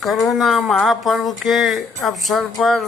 Corona महापर्व के अवसर पर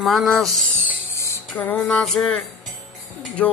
मानस कोरोना से जो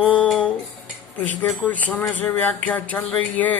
पिछले कुछ समय से व्याख्या चल रही है,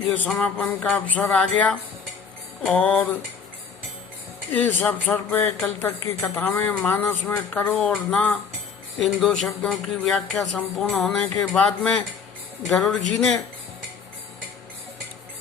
ये समापन का अवसर आ गया और इस अवसर पे कल तक की कथा में मानस में करो और ना इन दो शब्दों की व्याख्या संपूर्ण होने के बाद में गरुड़ जी ने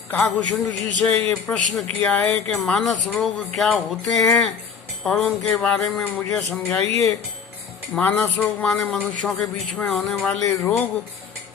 काकभूषुंड जी से ये प्रश्न किया है कि मानस रोग क्या होते हैं और उनके बारे में मुझे समझाइए। मानस रोग माने मनुष्यों के बीच में होने वाले रोग,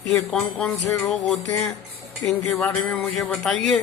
ये कौन कौन से रोग होते हैं, इनके बारे में मुझे बताइए।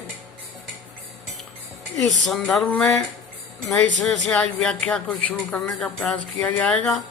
इस संदर्भ में नए सिरे से आज व्याख्या को शुरू करने का प्रयास किया जाएगा।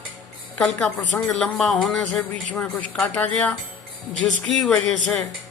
कल का प्रसंग लंबा होने से बीच में कुछ काटा गया, जिसकी वजह से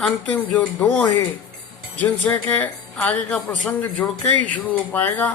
अंतिम जो दो है जिनसे के आगे का प्रसंग जुड़ के ही शुरू हो पाएगा,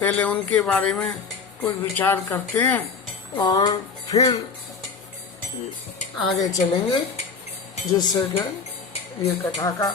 पहले उनके बारे में कुछ विचार करते हैं और फिर आगे चलेंगे, जिससे कि ये कथा का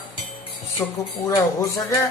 सुख पूरा हो सके।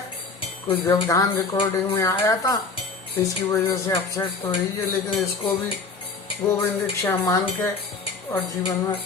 कुछ व्यवधान रिकॉर्डिंग में आया था, इसकी वजह से अपसेट तो रही है, लेकिन इसको भी गोविंद इच्छा मान के और जीवन में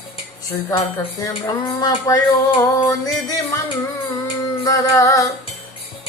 स्वीकार करते हैं। ब्रह्म पयो निधि मंदर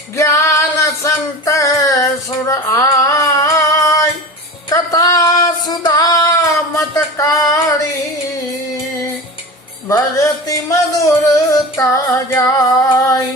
ज्ञान संत सुर आय कथा सुधा मतकारी भगति मधुरता जाय।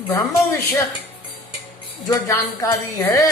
ब्रह्म विषयक जो जानकारी है,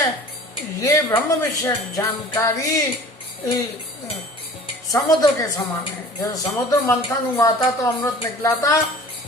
ये ब्रह्म विषयक जानकारी समुद्र के समान है। जैसे समुद्र मंथन हुआ था तो अमृत निकला था,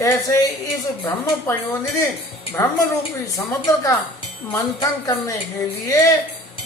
ऐसे इस ब्रह्म पयोनिधि ब्रह्म रूपी समुद्र का मंथन करने के लिए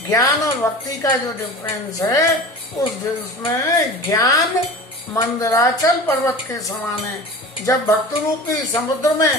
ज्ञान और भक्ति का जो डिफरेंस है, उस में ज्ञान मंदराचल पर्वत के समान है। जब भक्त रूपी समुद्र में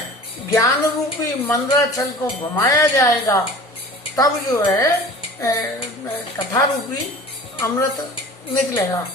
ज्ञान रूपी मंदराचल को घुमाया जाएगा, तब जो है कथा रूपी अमृत निकलेगा।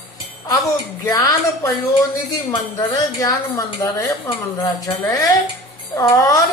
अब ज्ञान पयोनिधि मंदिर है, ज्ञान मंदिर है, मंदराचल है, और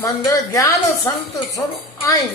मंदिर ज्ञान संत सुर आई।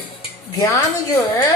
ज्ञान जो है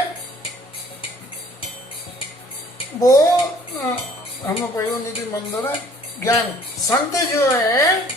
वो हम पयोनिधि मंदिर है, ज्ञान संत जो है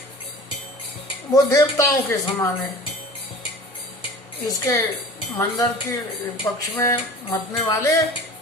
वो देवताओं के समान है। इसके मंदिर के पक्ष में मतने वाले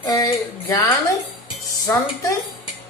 ज्ञान संत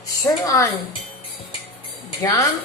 सुर आई। ज्ञान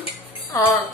और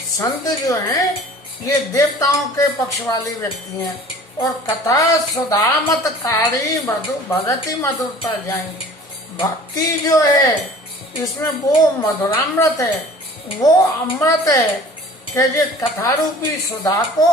संत जो हैं ये देवताओं के पक्ष वाले व्यक्ति हैं, और कथा सुधामत कारी भगति मधुरता जाएंगे। भक्ति जो है इसमें वो मधुरामृत है, वो अमृत है कि जो कथा रूपी सुधा को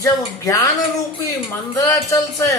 जब ज्ञान रूपी मंदराचल से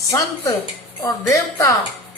संत और देवता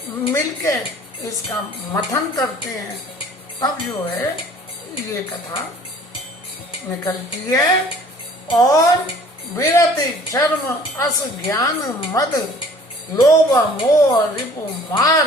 मिलके इसका मथन करते हैं, तब जो है ये कथा निकलती है। और विरति चर्म अस ज्ञान मद लोभ मोह रिपु मार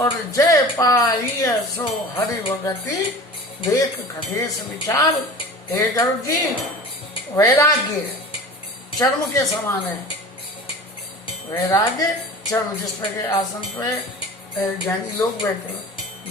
और जय पाई सो हरि भगति देख खगेश विचार। हे गरुड़ जी, वैराग्य चर्म के समान है। वैराग्य चर्म, जिसमें के आसन पे ज्ञानी लोग बैठे।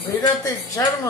विरत चर्म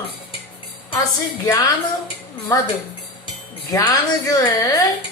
असी ज्ञान मद। ज्ञान जो है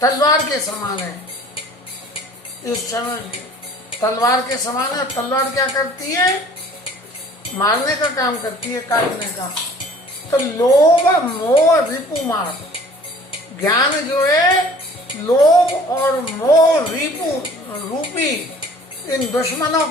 तलवार के समान है। इस चर्म तलवार के समान है। तलवार क्या करती है? मारने का काम करती है, काटने का। तो लोभ मोह रिपु मार। ज्ञान जो है लोभ और मोह रिपु रूपी इन दुश्मनों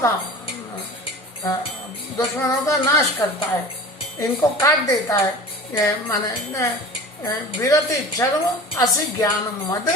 का नाश करता है, इनको काट देता है। ये माने विरति चर्म असी ज्ञान मद।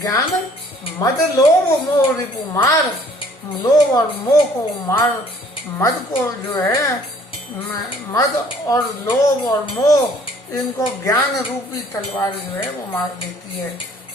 ज्ञान मद लोभ मोह रिपु मार। लोभ और मोह को मार, मद को जो है मद और लोभ और मोह, इनको ज्ञान रूपी तलवार जो है वो मार देती है।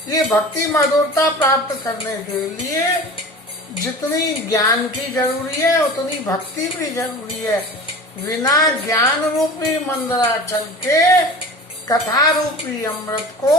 ये भक्ति मधुरता प्राप्त करने के लिए जितनी ज्ञान की जरूरी है उतनी भक्ति भी जरूरी है। बिना ज्ञान रूपी मंदराचल के कथा रूपी अमृत को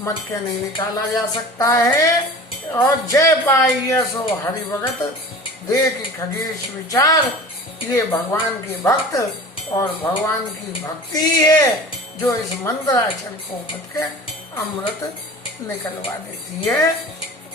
मत के नहीं निकाला जा सकता है। और जय पाइय सो हरि भगत देख खगेश विचार, ये भगवान के भक्त और भगवान की भक्ति है जो इस मंदराचल को मत के अमृत निकलवा देती है।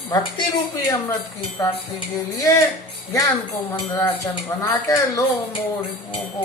भक्ति रूपी अमृत की प्राप्ति के लिए ज्ञान को मंदराचल बना के लोभ मोह रिपुओं को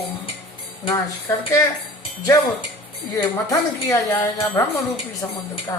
नाश करके जब ये मथन किया जाएगा ब्रह्म रूपी समुद्र का,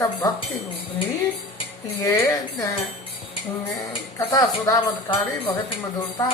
तब भक्ति रूपी ये कथा सुधावतकारी भक्ति मधुरता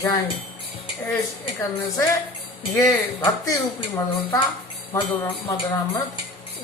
जाएंगे। ऐसे करने से ये भक्ति रूपी मधुरता मधुरामृत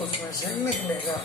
उसमें से निकलेगा।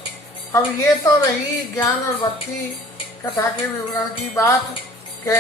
अब ये तो रही ज्ञान और भक्ति कथा के विवरण की बात कि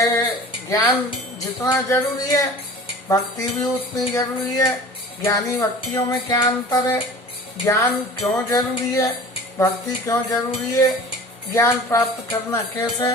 ज्ञान जितना जरूरी है भक्ति भी उतनी जरूरी है। ज्ञानी भक्तियों में क्या अंतर है, ज्ञान क्यों जरूरी है, भक्ति क्यों जरूरी है, ज्ञान प्राप्त करना कैसे,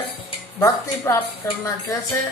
भक्ति प्राप्त करना कैसे।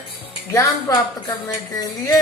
ज्ञान प्राप्त करने के लिए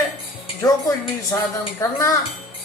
जो कुछ भी साधन करना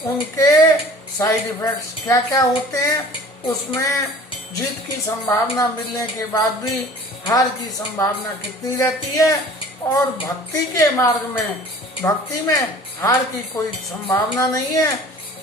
उनके साइड इफेक्ट्स क्या क्या होते हैं, उसमें जीत की संभावना मिलने के बाद भी हार की संभावना कितनी रहती है, और भक्ति के मार्ग में भक्ति में हार की कोई संभावना नहीं है।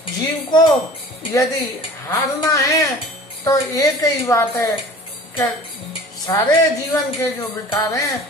जीव को यदि हारना है तो एक ही बात है कि सारे जीवन के जो विकार हैं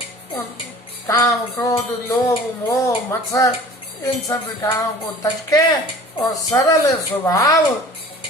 काम क्रोध लोभ मोह मत्सर, इन सब विकारों को तज के और सरल स्वभाव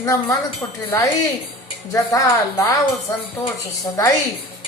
न मन कुटिलाई जथा लाभ संतोष सदाई,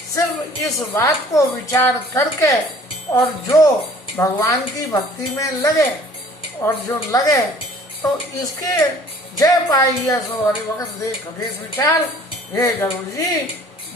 सिर्फ इस बात को विचार करके और जो भगवान की भक्ति में लगे और जो लगे तो इसके जय पाइय सो हरि भगत देख खगेश विचार। हे गरुड़ जी,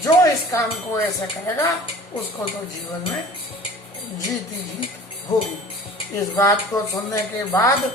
जो इस काम को ऐसा करेगा उसको तो जीवन में जीत ही जीत होगी। इस बात को सुनने के बाद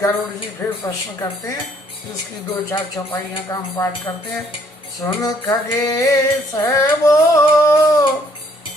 गरुड़ जी फिर प्रश्न करते हैं, जिसकी 2-4 चौपाइयां का हम पाठ करते हैं। सुन खगेश वो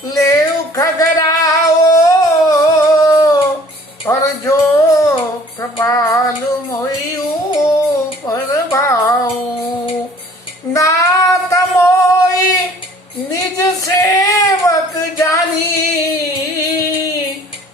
ले खगराओ और जो कृपाल मोयू पर भाऊ नाथ मोई निज सेवक जानी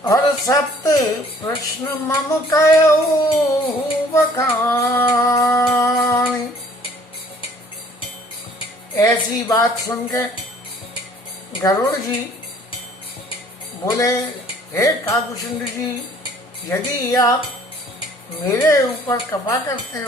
और सप्त प्रश्न मम कयो बखानी। ऐसी बात सुन के गरुड़ जी बोले, हे काकुशुंड जी, यदि आप मेरे ऊपर कृपा करते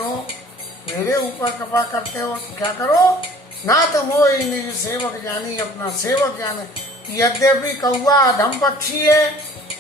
हो तो क्या करो, ना तो मोहि निज सेवक जानी, अपना सेवक जाने। यद्यपि कौआ अधम पक्षी है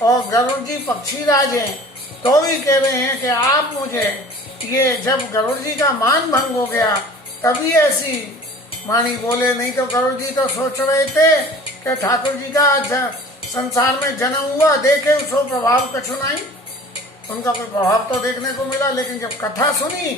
और गरुड़ जी पक्षी राज हैं, तो भी कह रहे हैं कि आप मुझे, ये जब गरुड़ जी का मान भंग हो गया तभी ऐसी वाणी बोले, नहीं तो गरुड़ जी तो सोच रहे थे कि ठाकुर जी का संसार में जन्म हुआ, देखे उसको प्रभाव कछु नहीं, उनका कोई प्रभाव तो देखने को मिला। लेकिन जब कथा सुनी,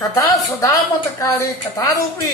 कथा सुधामतकारी कथा रूपी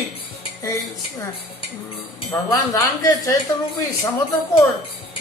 भगवान राम के चैत्र रूपी समुद्र को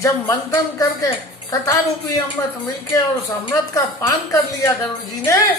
जब मंथन करके कथा रूपी अमृत मिलके और उस अमृत का पान कर लिया गरुड़ जी ने,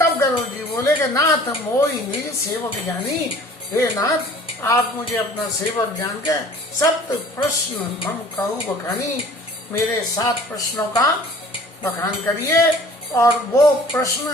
तब गरुड़ जी बोले कि नाथ मोहि निज सेवक जानी, हे नाथ, आप मुझे अपना सेवक जान के सप्त प्रश्न हम कहू बखानी, मेरे 7 प्रश्नों का बखान करिए। और वो प्रश्न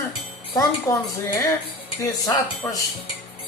कौन कौन से हैं, ये 7 प्रश्न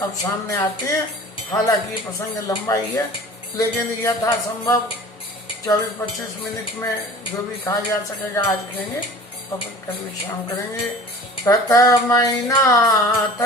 अब सामने आते हैं। हालांकि प्रसंग लंबा ही है, लेकिन यथासंभव 24-25 मिनट में जो भी कहा जा सकेगा आज कहेंगे, और कल विश्राम करेंगे। ततमैनाथ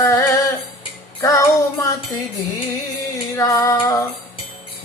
कहु मति धीरा,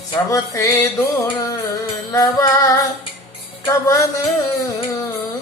सबते दुर्लभ कवन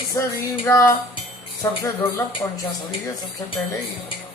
शरीरा। सबसे दुर्लभ कौन सा शरीर है, सबसे पहले ये बताओ।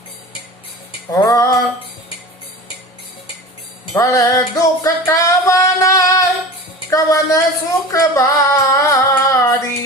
और बड़े दुख कवन सुख बारी,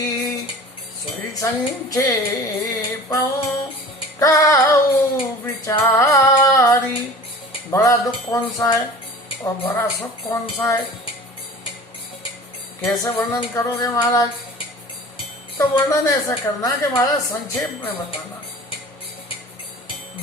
सोई संक्षेप काऊ विचारी। बड़ा दुख कौन सा है और बड़ा सुख कौन सा है, कैसे वर्णन करोगे महाराज? तो वर्णन ऐसा करना कि महाराज संक्षेप में बताना।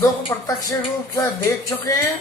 दुख प्रत्यक्ष रूप से देख चुके हैं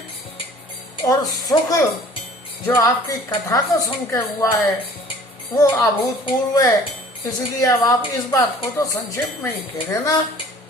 और सुख जो आपकी कथा को सुन के हुआ है वो अभूतपूर्व है, इसलिए अब आप इस बात को तो संक्षेप में ही कह देना।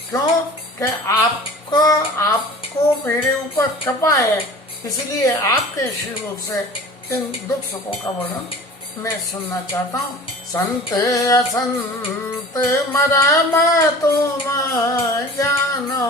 क्यों कि आपको मेरे ऊपर कृपा है, इसलिए आपके श्री रूप से इन दुख सुखों का वर्णन मैं सुनना चाहता हूँ। संत असंत मरम तुम जानो,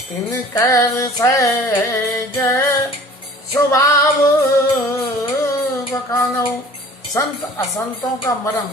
तिनकर सहज स्वभाव बखानो। संत असंतों का मरम,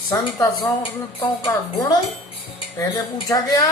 संत असंतों का गुण पहले पूछा गया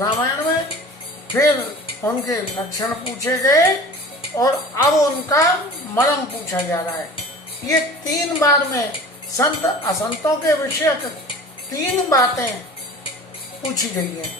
रामायण में, फिर उनके लक्षण पूछे गए और अब उनका मरम पूछा जा रहा है। ये 3 बार में संत असंतों के विषय 3 बातें पूछी गई हैं।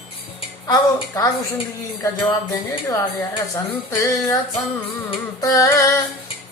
अब कागभूषण जी इनका जवाब देंगे जो आगे आएगा। संत असंत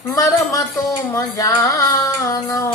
मरम तुम जानो,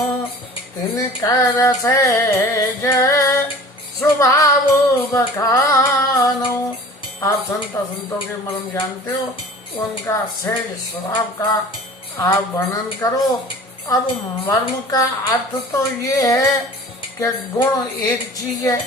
तिनकर सहज स्वभाव बखानो। आप संत असंतों के मर्म जानते हो, उनका सहज स्वभाव का आप वर्णन करो। अब मर्म का अर्थ तो ये है कि गुण एक चीज है,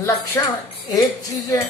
लक्षण एक चीज है,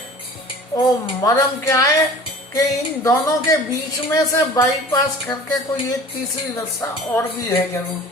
और मर्म क्या है कि इन दोनों के बीच में से बाईपास करके कोई एक तीसरी रास्ता और भी है जरूर,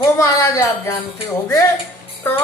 वो महाराज आप जानते होगे। तो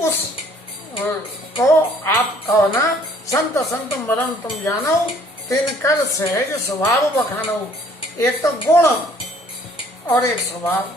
उस को आप कहो ना, संत संत मरम तुम जानो, तिनकर सहज स्वभाव बखानो। एक तो गुण और एक स्वभाव।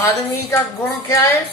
आदमी का गुण क्या है?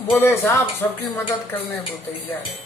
बोले साहब सबकी मदद करने को तैयार है,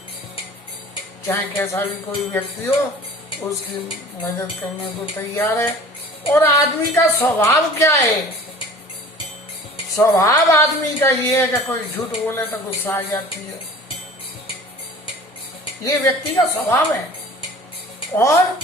चाहे कैसा भी कोई व्यक्ति हो उसकी मदद करने को तैयार है। और आदमी का स्वभाव क्या है? स्वभाव आदमी का ये है कि कोई झूठ बोले तो गुस्सा आ जाती है, ये व्यक्ति का स्वभाव है। और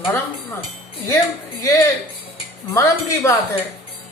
मरम, ये मरम की बात है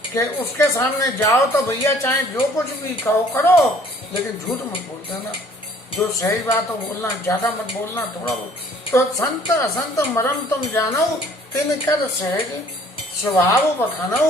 कि उसके सामने जाओ तो भैया चाहे जो कुछ भी कहो करो, लेकिन झूठ मत बोल देना, जो सही बात हो बोलना, ज्यादा मत बोलना, थोड़ा बोल। तो संत असंत मरम तुम जानो, तिनकर सहज स्वभाव बखानो।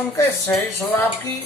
उनके सही स्वभाव की,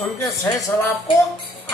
उनके सही स्वभाव को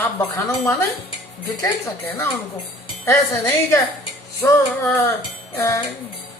आप बखानो माने डिटेल सके ना उनको। ऐसे नहीं कि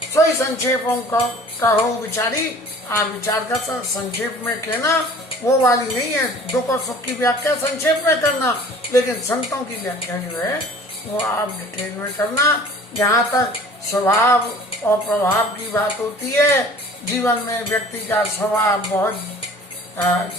सोई संक्षेपों को कहो विचारी, आप विचार कर संक्षेप में कहना, वो वाली नहीं है। दुख और सुख की व्याख्या संक्षेप में करना, लेकिन संतों की व्याख्या जो है वो आप डिटेल में करना। जहाँ तक स्वभाव और प्रभाव की बात होती है, जीवन में व्यक्ति का स्वभाव बहुत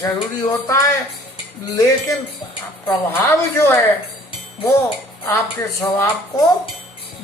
जरूरी होता है, लेकिन प्रभाव जो है वो आपके स्वभाव को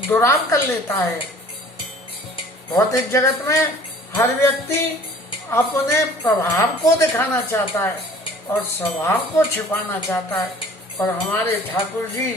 दुराव कर लेता है। भौतिक जगत में हर व्यक्ति अपने प्रभाव को दिखाना चाहता है और स्वभाव को छिपाना चाहता है, और हमारे ठाकुर जी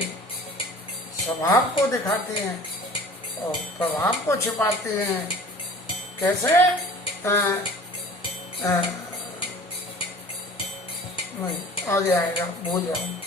स्वभाव को दिखाते हैं और प्रभाव को छिपाते हैं। कैसे? नहीं आगे आएगा, भूल जाऊं।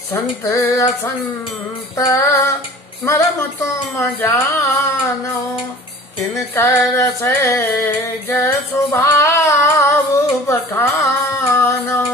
संत असंत मरम तुम जानो, तिनकर सहज स्वभाव बखानो।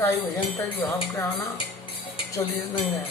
भजन का भाव के आना चलिए नहीं आया।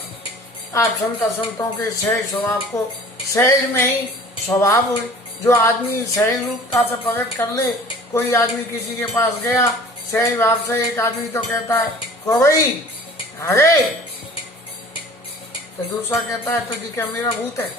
आप संत संतों के सहज स्वभाव को, सहज में ही स्वभाव जो आदमी सहज रूपता से प्रकट कर ले। कोई आदमी किसी के पास गया सहज भाव से, एक आदमी तो कहता है को भाई आ गए, तो दूसरा कहता है तो जी क्या मेरा भूत है।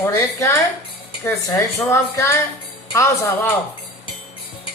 और एक क्या है कि सहज स्वभाव क्या है, आओ साहब आओ।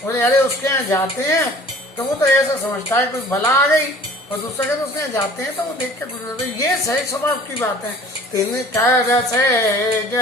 बोले अरे उसके यहाँ जाते हैं तो वो तो ऐसा समझता है कोई भला आ गई, और दूसरा कहते उसके यहाँ जाते हैं तो वो देख के गुजरते। ये सहज स्वभाव की बात है। तिनकर सहज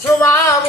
स्वभाव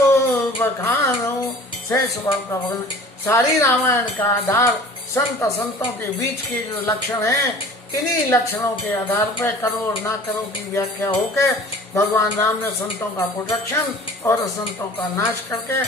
बखानो, सहज स्वभाव का वर्णन। सारी रामायण का आधार संत असंतों के बीच के जो लक्षण हैं, इन्हीं लक्षणों के आधार पर करो और ना करो की व्याख्या होकर भगवान राम ने संतों का प्रोटेक्शन और असंतों का नाश करके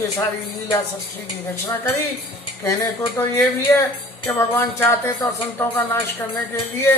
ये सारी लीला सृष्टि की रचना करी। कहने को तो ये भी है कि भगवान चाहते तो असंतों का नाश करने के लिए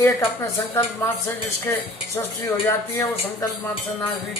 एक अपने संकल्प मात्र से जिसके सृष्टि हो जाती है वो संकल्प मात्र से नाश भी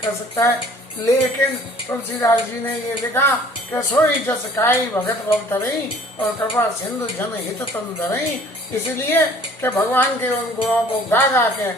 कर सकता है, लेकिन तुलसीदास जी ने ये लिखा कि सोई जस काई भगत भव तरई और कृपा सिंधु जन हित तन धरई। इसलिए कि भगवान के उन गुणों को गा गा के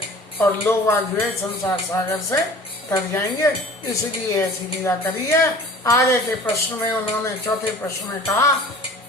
और लोग आज जो संसार सागर से तर जाएंगे, इसलिए ऐसी लीला करी है। आगे के प्रश्न में उन्होंने चौथे प्रश्न में कहा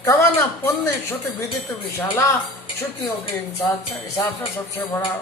कवन पुण्य श्रुति विदित विशाला, श्रुतियों के हिसाब से सबसे बड़ा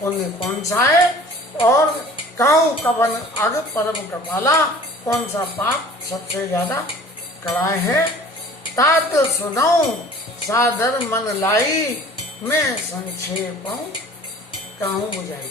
पुण्य कौन सा है, और कहूँ कवन अग परम कपाला, कौन सा पाप सबसे ज्यादा कड़ा है। तात सुनो सादर मन लाई, मैं संक्षेप कहूँ बुझाई।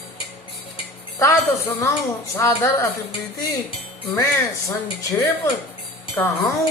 तात सुनो सादर अति प्रीति, मैं संक्षेप कहूँ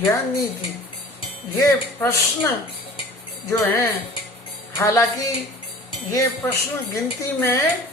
यह नीति। ये प्रश्न जो है, हालांकि ये प्रश्न गिनती में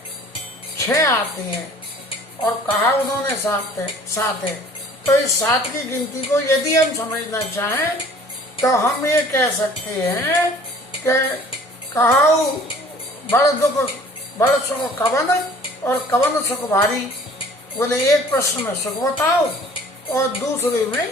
6 आते हैं और कहा उन्होंने 7 है, तो इस 7 की गिनती को यदि हम समझना चाहें तो हम ये कह सकते हैं कि कहु बड़ दुख बड़ सुख कवन और कवन सुख भारी। बोले एक प्रश्न में सुख बताओ और दूसरे में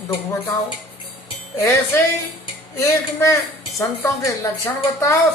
दुख बताओ। ऐसे ही एक में संतों के लक्षण बताओ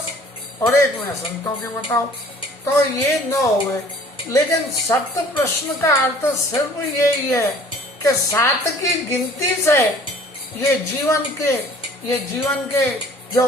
और एक में संतों के बताओ, तो ये 9 हो गए। लेकिन 7 प्रश्न का अर्थ सिर्फ यही है कि 7 की गिनती से ये जीवन के जो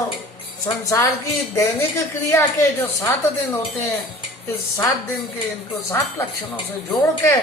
संसार की दैनिक क्रिया के जो 7 दिन होते हैं, इस 7 दिन के इनको 7 लक्षणों से जोड़ के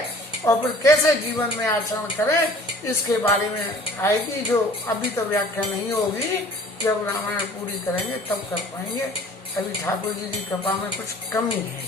और फिर कैसे जीवन में आचरण करें, इसके बारे में आएगी, जो अभी तो व्याख्या नहीं होगी। जब रामायण पूरी करेंगे तब कर पाएंगे। अभी ठाकुर जी की कृपा में कुछ कमी है।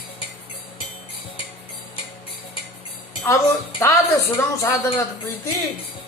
अब तात सुनो सादरत प्रीति,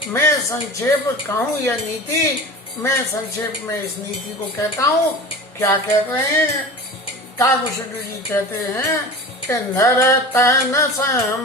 मैं संक्षेप कहूँ यह नीति। मैं संक्षेप में इस नीति को कहता हूँ। क्या कह रहे हैं? काकुशुंड जी कहते हैं कि नर तन सम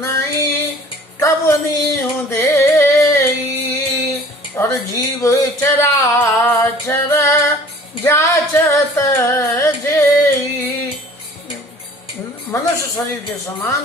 नहीं कब नीहु देई, और जीव चराचर जाचत जेई। मनुष्य शरीर के समान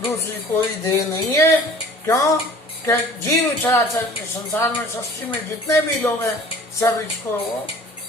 दूसरी कोई देह नहीं है। क्यों? कि जीव चराचर के संसार में सृष्टि में जितने भी लोग हैं सब इसको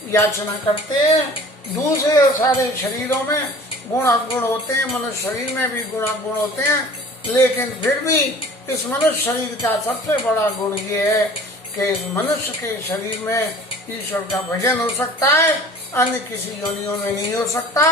याचना करते हैं। दूसरे सारे शरीरों में गुण अवगुण होते हैं, मनुष्य शरीर में भी गुण अवगुण होते हैं, लेकिन फिर भी इस मनुष्य शरीर का सबसे बड़ा गुण ये है कि इस मनुष्य के शरीर में ईश्वर का भजन हो सकता है, अन्य किसी योनियों में नहीं हो सकता।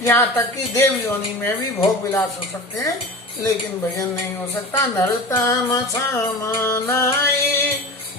यहाँ तक कि देव योनि में भी भोग विलास हो सकते हैं, लेकिन भजन नहीं हो सकता। नरतम समानाई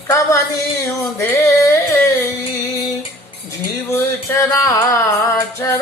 कबनी देई, जीव चराचर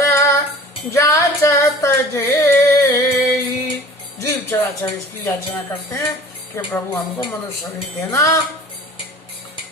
जाचत जेई। जीव चराचर इसकी याचना करते हैं कि प्रभु हमको मनुष्य शरीर देना।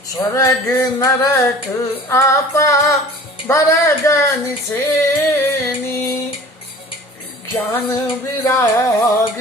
स्वर्ग नरक आपा बरग निसेनी, ज्ञान विराग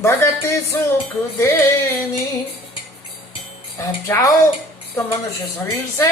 भगति सुख देनी। आप चाहो तो मनुष्य शरीर से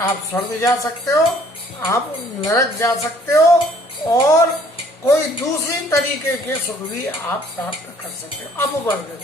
आप स्वर्ग जा सकते हो, आप नरक जा सकते हो, और कोई दूसरी तरीके के सुख भी आप प्राप्त कर सकते हो। अपवर्ग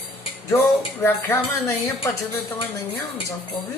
जो व्याख्या में नहीं है, पचदित में नहीं है, उन सबको भी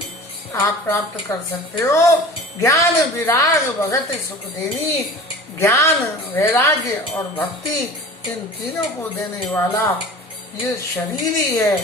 आप प्राप्त कर सकते हो। ज्ञान विराग भगति सुख देनी। ज्ञान, वैराग्य और भक्ति, इन तीनों को देने वाला ये शरीर ही है,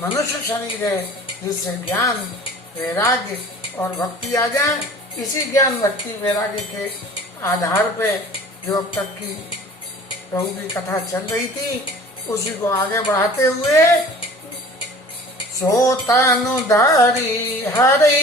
मनुष्य शरीर है, जिससे ज्ञान, वैराग्य और भक्ति आ जाए। इसी ज्ञान, भक्ति, वैराग्य के आधार पे जो अब तक की प्रभु की कथा चल रही थी, उसी को आगे बढ़ाते हुए सो तनु धरि हरि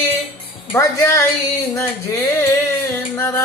भजाई न जे नर।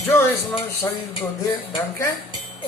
जो इस मनुष्य शरीर को धर के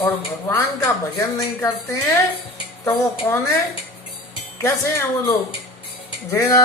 और भगवान का भजन नहीं करते हैं, तो वो कौन है? कैसे हैं वो लोग? जेना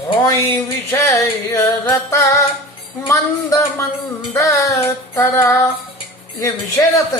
होई विषय रता मंद मंद तरा, ये विषय रत,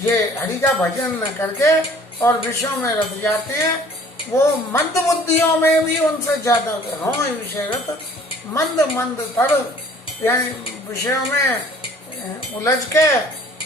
ये हरि का भजन न करके और विषयों में रत जाते हैं, वो मंद बुद्धियों में भी उनसे ज्यादा होई विषय रत मंद मंद तर, यानी विषयों में उलझ के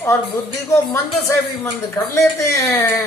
और बुद्धि को मंद से भी मंद कर लेते हैं।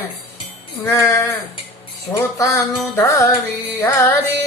सोतानुधारी हरि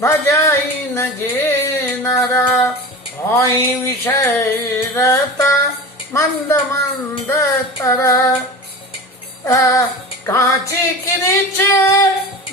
भजाई न जे नरा, होई विषय रता मंद मंद तरा, कांची किरीच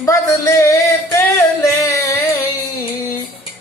बदले तेले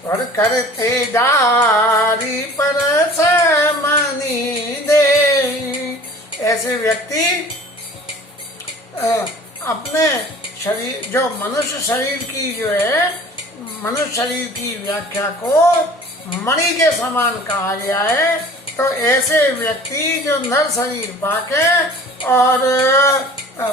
और करते दारी पर समनी दे। ऐसे व्यक्ति अपने शरीर, जो मनुष्य शरीर की जो है, मनुष्य शरीर की व्याख्या को मणि के समान कहा गया है। तो ऐसे व्यक्ति जो नर शरीर पाके और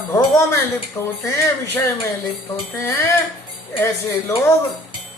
भोगों में लिप्त होते हैं, विषय में लिप्त होते हैं, ऐसे लोग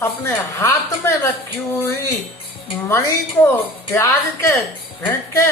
अपने हाथ में रखी हुई मणि को त्याग के, फेंक के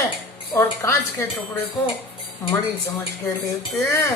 और कांच के टुकड़े को मणि समझ के लेते हैं।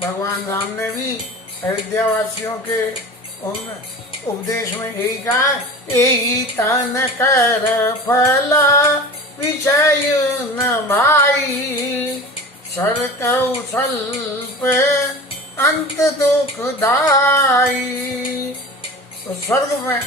भगवान राम ने भी अयोध्या वासियों के उपदेश में यही कहा, यही तन कर फला विषय न भाई, सरकौ स्वल्प अंत दुखदाई। तो स्वर्ग में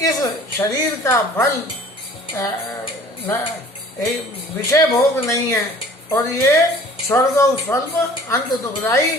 इस शरीर का फल विषय भोग नहीं है, और ये स्वर्ग स्वल्प अंत दुखदाई,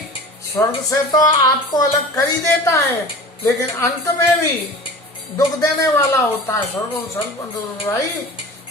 स्वर्ग से तो आपको अलग कर ही देता है, लेकिन अंत में भी दुख देने वाला होता है। स्वर्ग स्वल्प अंत दुखदाई,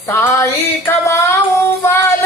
ताई कबाऊ बाल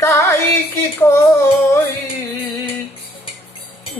काई की कोई,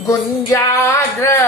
गुंजाग्रही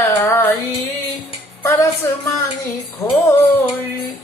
परस मानी खोई।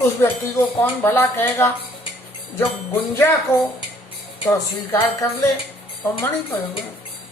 उस व्यक्ति को कौन भला कहेगा जो गुंजा को तो स्वीकार कर ले और मणि को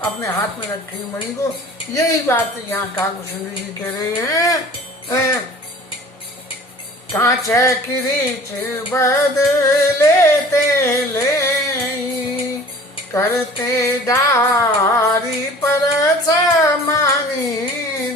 अपने हाथ में रखी मणि को। यही बात यहाँ काकभूषण जी कह रहे हैं, कांच किरीच बदले तेले, करते डारी पर समानी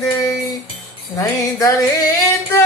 दे, नहीं दरिद्र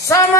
सम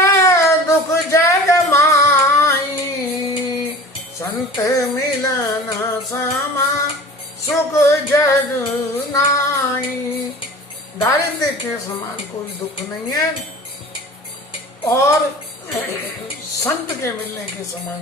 दुख जग माई, संत मिलन समा सुख जग नाई। दारिद्र्य के समान कोई दुख नहीं है और संत के मिलने के समान